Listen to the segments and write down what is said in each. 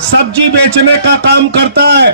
सब्जी बेचने का काम करता है,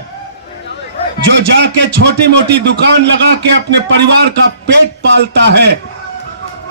जो जाके छोटी मोटी दुकान लगा के अपने परिवार का पेट पालता है,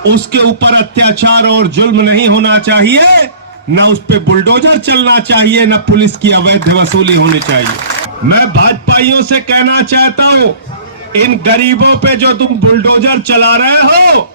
उसके ऊपर अत्याचार और जुल्म नहीं होना चाहिए, ना उस पे बुलडोजर चलना चाहिए, ना पुलिस की अवैध वसूली होनी चाहिए। मैं भाजपाइयों से कहना चाहता हूं, इन गरीबों पे जो तुम बुलडोजर चला रहे हो,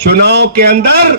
चुनाव के अंदर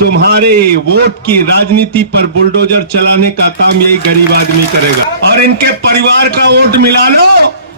तुम्हारे वोट की राजनीति पर बुलडोजर चलाने का काम यही गरीब आदमी करेगा। और इनके परिवार का वोट मिला लो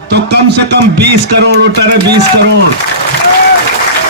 तो कम से कम 20 करोड़ वोटर है, 20 करोड़।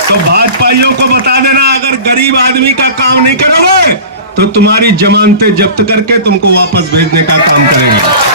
तो भाजपाइयों को बता देना, अगर गरीब आदमी का काम नहीं करोगे तो तुम्हारी जमानतें जब्त करके तुमको वापस भेजने का काम करेंगे।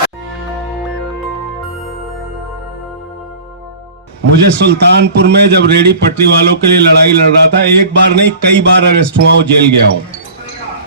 मुझे सुल्तानपुर में जब रेडी पटरी वालों के लिए लड़ाई लड़ रहा था, एक बार नहीं कई बार अरेस्ट हुआ हूं, जेल गया हूं।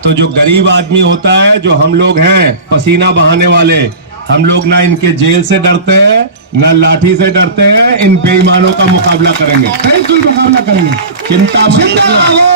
तो जो गरीब आदमी होता है, जो हम लोग हैं पसीना बहाने वाले, हम लोग ना इनके जेल से डरते हैं, ना लाठी से डरते हैं, इन बेईमानों का मुकाबला करेंगे, बिल्कुल मुकाबला करेंगे, चिंता मत करिए।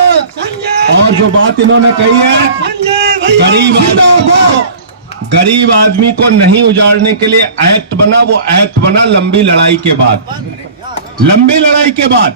और जो बात इन्होंने कही है, गरीब आदमी को नहीं उजाड़ने के लिए एक्ट बना, वो एक्ट बना लंबी लड़ाई के बाद, लंबी लड़ाई के बाद।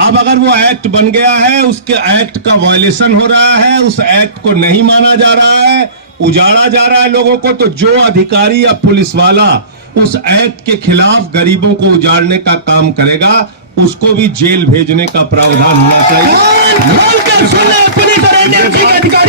अब अगर वो एक्ट बन गया है, उसके एक्ट का वायलेशन हो रहा है, उस एक्ट को नहीं माना जा रहा है, उजाड़ा जा रहा है लोगों को, तो जो अधिकारी या पुलिस वाला उस एक्ट के खिलाफ गरीबों को उजाड़ने का काम करेगा, उसको भी जेल भेजने का प्रावधान होना चाहिए।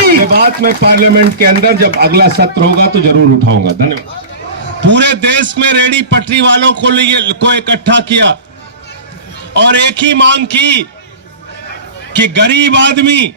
ये बात मैं पार्लियामेंट के अंदर जब अगला सत्र होगा तो जरूर उठाऊंगा। धन्यवाद। पूरे देश में रेडी पटरी वालों को इकट्ठा किया और एक ही मांग की कि गरीब आदमी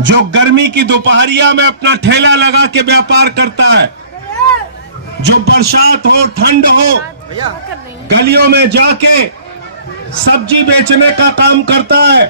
जो गर्मी की दोपहरिया में अपना ठेला लगा के व्यापार करता है, जो बरसात हो ठंड हो गलियों में जाके सब्जी बेचने का काम करता है,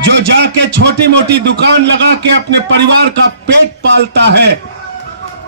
जो जाके छोटी मोटी दुकान लगा के अपने परिवार का पेट पालता है,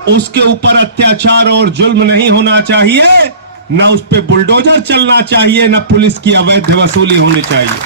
उसके ऊपर अत्याचार और जुल्म नहीं होना चाहिए, ना उस पे बुलडोजर चलना चाहिए, ना पुलिस की अवैध वसूली होनी चाहिए।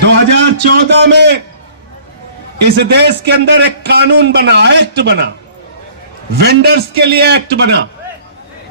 2014 में इस देश के अंदर एक कानून बना, एक्ट बना, वेंडर्स के लिए एक्ट बना,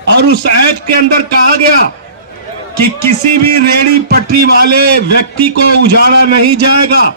और उस एक्ट के अंदर कहा गया कि किसी भी रेडी पटरी वाले व्यक्ति को उजाड़ा नहीं जाएगा,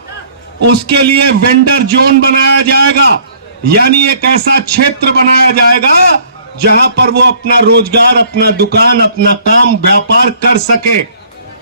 उसके लिए वेंडर जोन बनाया जाएगा, यानी एक ऐसा क्षेत्र बनाया जाएगा जहां पर वो अपना रोजगार, अपना दुकान, अपना काम, व्यापार कर सके।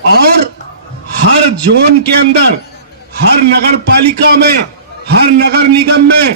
और हर जोन के अंदर, हर नगर पालिका में, हर नगर निगम में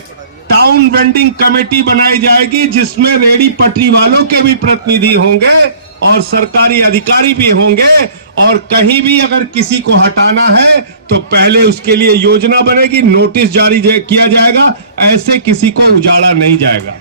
टाउन वेंडिंग कमेटी बनाई जाएगी, जिसमें रेडी पटरी वालों के भी प्रतिनिधि होंगे और सरकारी अधिकारी भी होंगे। और कहीं भी अगर किसी को हटाना है तो पहले उसके लिए योजना बनेगी, नोटिस जारी किया जाएगा, ऐसे किसी को उजाड़ा नहीं जाएगा।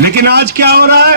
लेकिन आज क्या हो रहा है,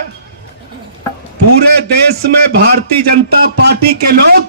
पूरे देश में भारतीय जनता पार्टी के लोग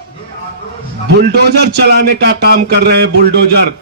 बुलडोजर चलाने का काम कर रहे हैं, बुलडोजर।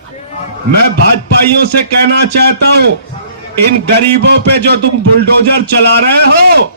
मैं भाजपाइयों से कहना चाहता हूं, इन गरीबों पे जो तुम बुलडोजर चला रहे हो,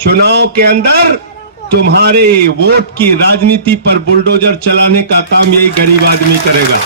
चुनाव के अंदर तुम्हारे वोट की राजनीति पर बुलडोजर चलाने का काम यही गरीब आदमी करेगा।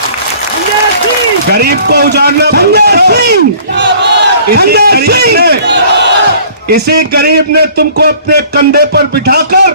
गरीब को उजाड़ना, इसी गरीब ने तुमको अपने कंधे पर बिठाकर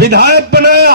विधायक बनाया,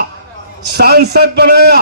सांसद बनाया,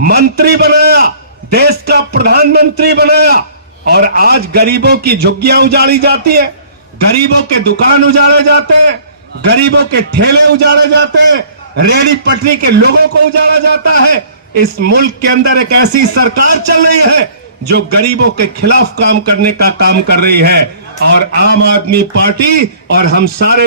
मंत्री बनाया, देश का प्रधानमंत्री बनाया, और आज गरीबों की झुग्गियां उजाड़ी जाती है, गरीबों के दुकान उजाड़े जाते हैं, गरीबों के ठेले उजाड़े जाते हैं, रेडी पटरी के लोगों को उजाड़ा जाता है। इस मुल्क के अंदर एक ऐसी सरकार चल रही है जो गरीबों के खिलाफ काम करने का काम कर रही है, और आम आदमी पार्टी और हम सारे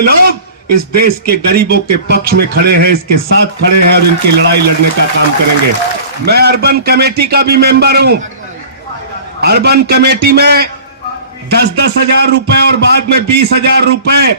लोग इस देश के गरीबों के पक्ष में खड़े हैं, इसके साथ खड़े हैं और इनकी लड़ाई लड़ने का काम करेंगे। मैं अर्बन कमेटी का भी मेंबर हूं। अर्बन कमेटी में 10-10 हजार रुपए और बाद में 20,000 रुपए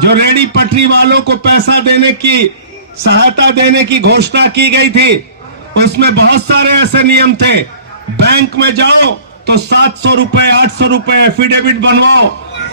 जो रेडी पटरी वालों को पैसा देने की, सहायता देने की घोषणा की गई थी, उसमें बहुत सारे ऐसे नियम थे। बैंक में जाओ तो 700 रुपए, 800 रुपए एफिडेविट बनवाओ,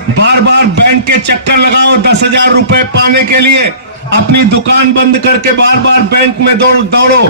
बार बार बैंक के चक्कर लगाओ 10,000 रुपए पाने के लिए, अपनी दुकान बंद करके बार बार बैंक में दौड़ो।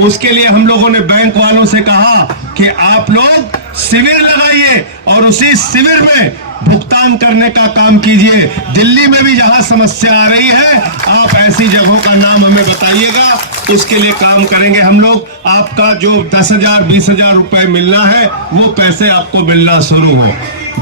उसके लिए हम लोगों ने बैंक वालों से कहा कि आप लोग शिविर लगाइए और उसी शिविर में भुगतान करने का काम कीजिए। दिल्ली में भी जहां समस्या आ रही है, आप ऐसी जगहों का नाम हमें बताइएगा, इसके लिए काम करेंगे हम लोग। आपका जो 10,000 20,000 रुपए मिलना है, वो पैसे आपको मिलना शुरू हो।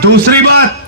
दूसरी बात,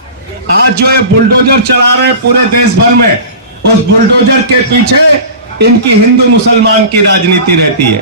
आज जो ये बुलडोजर चला रहे हैं पूरे देश भर में, उस बुलडोजर के पीछे इनकी हिंदू मुसलमान की राजनीति रहती है।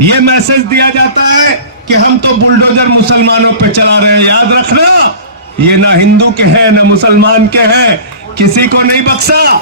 ये मैसेज दिया जाता है कि हम तो बुलडोजर मुसलमानों पे चला रहे हैं। याद रखना, ये ना हिंदू के हैं ना मुसलमान के हैं, किसी को नहीं बख्शा,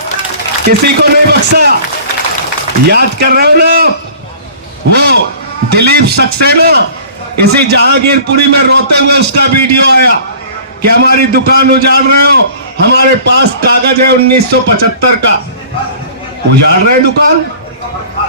किसी को नहीं बख्शा। याद कर रहे हो ना, वो दिलीप सक्सेना इसी जहांगीरपुरी में रोते हुए उसका वीडियो आया कि हमारी दुकान उजाड़ रहे हो, हमारे पास कागज है 1975 का। उजाड़ रहे दुकान,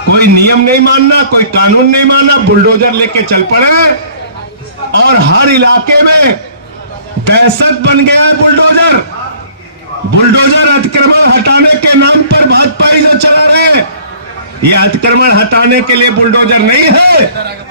कोई नियम नहीं मानना, कोई कानून नहीं मानना, बुलडोजर लेके चल पड़े और हर इलाके में दहशत बन गया है बुलडोजर। बुलडोजर अतिक्रमण हटाने के नाम पर भाजपा जो चला रहे हैं, ये अतिक्रमण हटाने के लिए बुलडोजर नहीं है,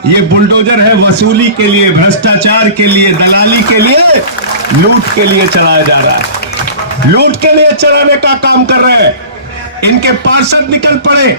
ये बुलडोजर है वसूली के लिए, भ्रष्टाचार के लिए, दलाली के लिए, लूट के लिए चलाया जा रहा है। लूट के लिए चलाने का काम कर रहे हैं। इनके पार्षद निकल पड़े,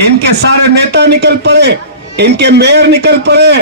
इनके सारे नेता निकल पड़े, इनके मेयर निकल पड़े,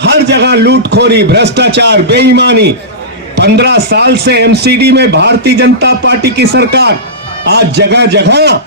हर जगह लूटखोरी, भ्रष्टाचार, बेईमानी। 15 साल से एमसीडी में भारतीय जनता पार्टी की सरकार, आज जगह जगह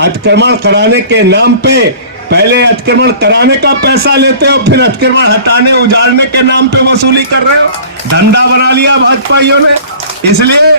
अतिक्रमण कराने के नाम पे, पहले अतिक्रमण कराने का पैसा लेते हो, फिर अतिक्रमण हटाने उजाड़ने के नाम पे वसूली कर रहे हो। धंधा बना लिया भाजपाइयों ने। इसलिए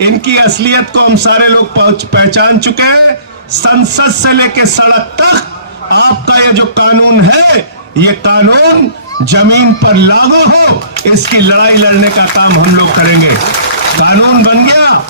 इनकी असलियत को हम सारे लोग पहचान चुके हैं। संसद से लेकर सड़क तक आपका ये जो कानून है, ये कानून जमीन पर लागू हो, इसकी लड़ाई लड़ने का काम हम लोग करेंगे। कानून बन गया,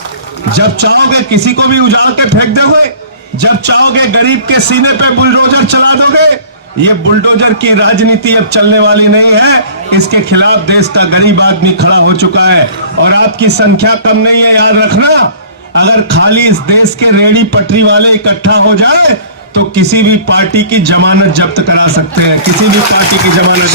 जब चाहोगे किसी को भी उजाड़ के फेंक दोगे, जब चाहोगे गरीब के सीने पे बुलडोजर चला दोगे। ये बुलडोजर की राजनीति अब चलने वाली नहीं है। इसके खिलाफ देश का गरीब आदमी खड़ा हो चुका है और आपकी संख्या कम नहीं है। याद रखना, अगर खाली इस देश के रेहड़ी पटरी वाले इकट्ठा हो जाए तो किसी भी पार्टी की जमानत जब्त करा सकते हैं, किसी भी पार्टी की जमानत।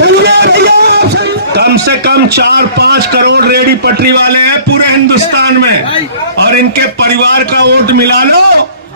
कम से कम 4-5 करोड़ रेहड़ी पटरी वाले हैं पूरे हिंदुस्तान में, और इनके परिवार का वोट मिला लो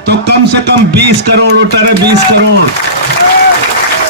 तो कम से कम 20 करोड़ वोटर है, 20 करोड़।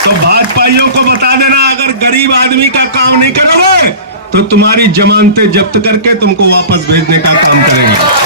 तो भाजपाइयों को बता देना, अगर गरीब आदमी का काम नहीं करोगे तो तुम्हारी जमानतें जब्त करके तुमको वापस भेजने का काम करेंगे।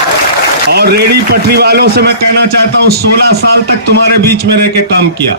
और रेहड़ी पटरी वालों से मैं कहना चाहता हूं, 16 साल तक तुम्हारे बीच में रह के काम किया,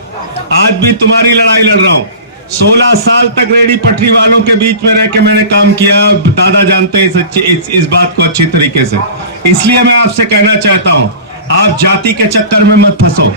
आज भी तुम्हारी लड़ाई लड़ रहा हूं। 16 साल तक रेहड़ी पटरी वालों के बीच में रह के मैंने काम किया। दादा जानते हैं इस बात को अच्छी तरीके से। इसलिए मैं आपसे कहना चाहता हूं, आप जाति के चक्कर में मत फंसो,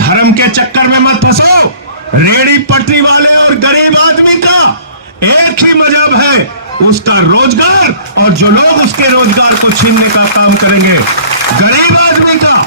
धर्म के चक्कर में मत फंसो। रेहड़ी पटरी वाले और गरीब आदमी का एक ही मजहब है, उसका रोजगार, और जो लोग उसके रोजगार को छीनने का काम करेंगे। गरीब आदमी का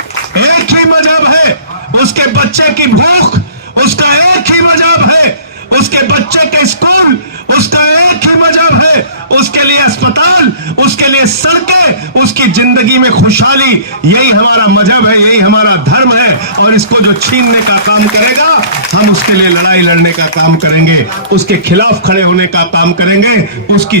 एक ही मजहब है, उसके बच्चे की भूख, उसका एक ही मजहब है, उसके बच्चे के स्कूल, उसका एक ही मजहब है, उसके लिए अस्पताल, उसके लिए सड़कें, उसकी जिंदगी में खुशहाली, यही हमारा मजहब है, यही हमारा धर्म है। और इसको जो छीनने का काम करेगा, हम उसके लिए लड़ाई लड़ने का काम करेंगे, उसके खिलाफ खड़े होने का काम करेंगे, उसकी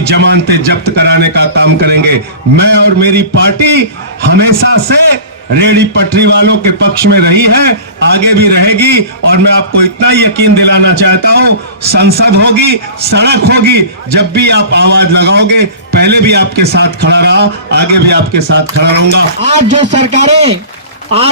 जमानतें जब्त कराने का काम करेंगे। मैं और मेरी पार्टी हमेशा से रेहड़ी पटरी वालों के पक्ष में रही है, आगे भी रहेगी। और मैं आपको इतना यकीन दिलाना चाहता हूं, संसद होगी, सड़क होगी, जब भी आप आवाज लगाओगे, पहले भी आपके साथ खड़ा रहा, आगे भी आपके साथ खड़ा रहूंगा। आज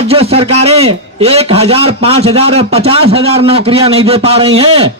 जो सरकारें 1,000, 5,000 और 50,000 नौकरियां नहीं दे पा रही हैं,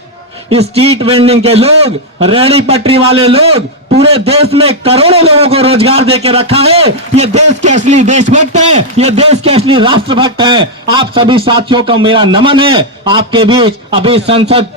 स्ट्रीट वेंडिंग के लोग, रेहड़ी पटरी वाले लोग, पूरे देश में करोड़ों लोगों को रोजगार देके रखा है। ये देश के असली देशभक्त हैं, ये देश के असली राष्ट्रभक्त हैं। आप सभी साथियों को मेरा नमन है। आपके बीच अभी संसद,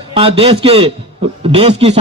देश की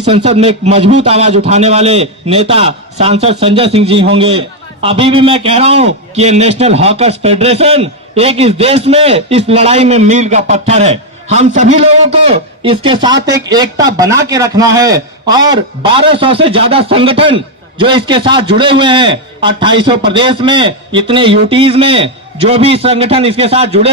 संसद में एक मजबूत आवाज उठाने वाले नेता सांसद संजय सिंह जी होंगे। अभी भी मैं कह रहा हूं कि ये नेशनल हॉकर्स फेडरेशन एक इस देश में, इस लड़ाई में मील का पत्थर है। हम सभी लोगों को इसके साथ एक एकता बना के रखना है और 1200 से ज्यादा संगठन जो इसके साथ जुड़े हुए हैं, 2800 प्रदेश में, इतने यूटीज में जो भी संगठन इसके साथ जुड़े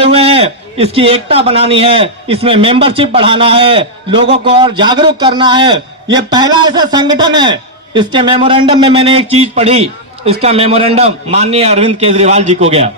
हुए हैं, इसकी एकता बनानी है, इसमें मेंबरशिप बढ़ाना है, लोगों को और जागरूक करना है। ये पहला ऐसा संगठन है। इसके मेमोरेंडम में मैंने एक चीज पढ़ी, इसका मेमोरेंडम माननीय अरविंद केजरीवाल जी को गया।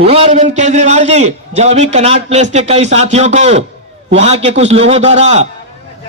वो अरविंद केजरीवाल जी जब अभी कनॉट प्लेस के कई साथियों को वहां के कुछ लोगों द्वारा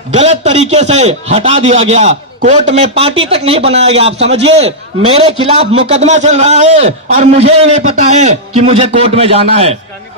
गलत तरीके से हटा दिया गया, कोर्ट में पार्टी तक नहीं बनाया गया। आप समझिए मेरे खिलाफ मुकदमा चल रहा है और मुझे ही नहीं पता है कि मुझे कोर्ट में जाना है।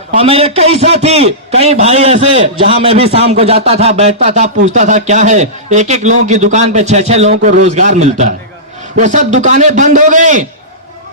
और मेरे कई साथी, कई भाई ऐसे, जहां मैं भी शाम को जाता था, बैठता था, पूछता था क्या है, एक एक लोगों की दुकान पे 6-6 लोगों को रोजगार मिलता है, वो सब दुकानें बंद हो गई।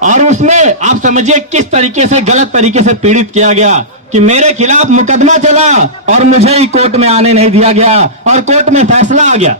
और उसमें आप समझिए किस तरीके से, गलत तरीके से पीड़ित किया गया कि मेरे खिलाफ मुकदमा चला और मुझे ही कोर्ट में आने नहीं दिया गया और कोर्ट में फैसला आ गया।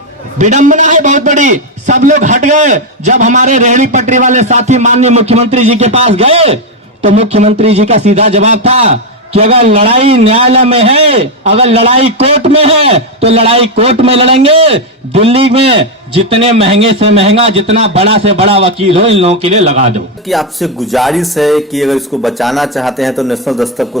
विडंबना है बहुत बड़ी। सब लोग हट गए। जब हमारे रेहड़ी पटरी वाले साथी माननीय मुख्यमंत्री जी के पास गए तो मुख्यमंत्री जी का सीधा जवाब था कि अगर लड़ाई न्यायालय में है, अगर लड़ाई कोर्ट में है तो लड़ाई कोर्ट में लड़ेंगे। दिल्ली में जितने महंगे से महंगा, जितना बड़ा से बड़ा वकील हो, इन लोगों के लिए लगा दो। कि आपसे गुजारिश है कि अगर इसको बचाना चाहते हैं तो नेशनल दस्तक को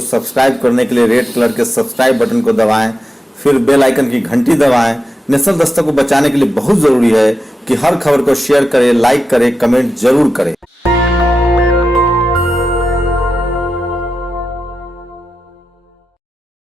सब्सक्राइब करने के लिए रेड कलर के सब्सक्राइब बटन को दबाएं, फिर बेल आइकन की घंटी दबाएं। नेशनल दस्तक को बचाने के लिए बहुत जरूरी है कि हर खबर को शेयर करें, लाइक करें, कमेंट जरूर करें।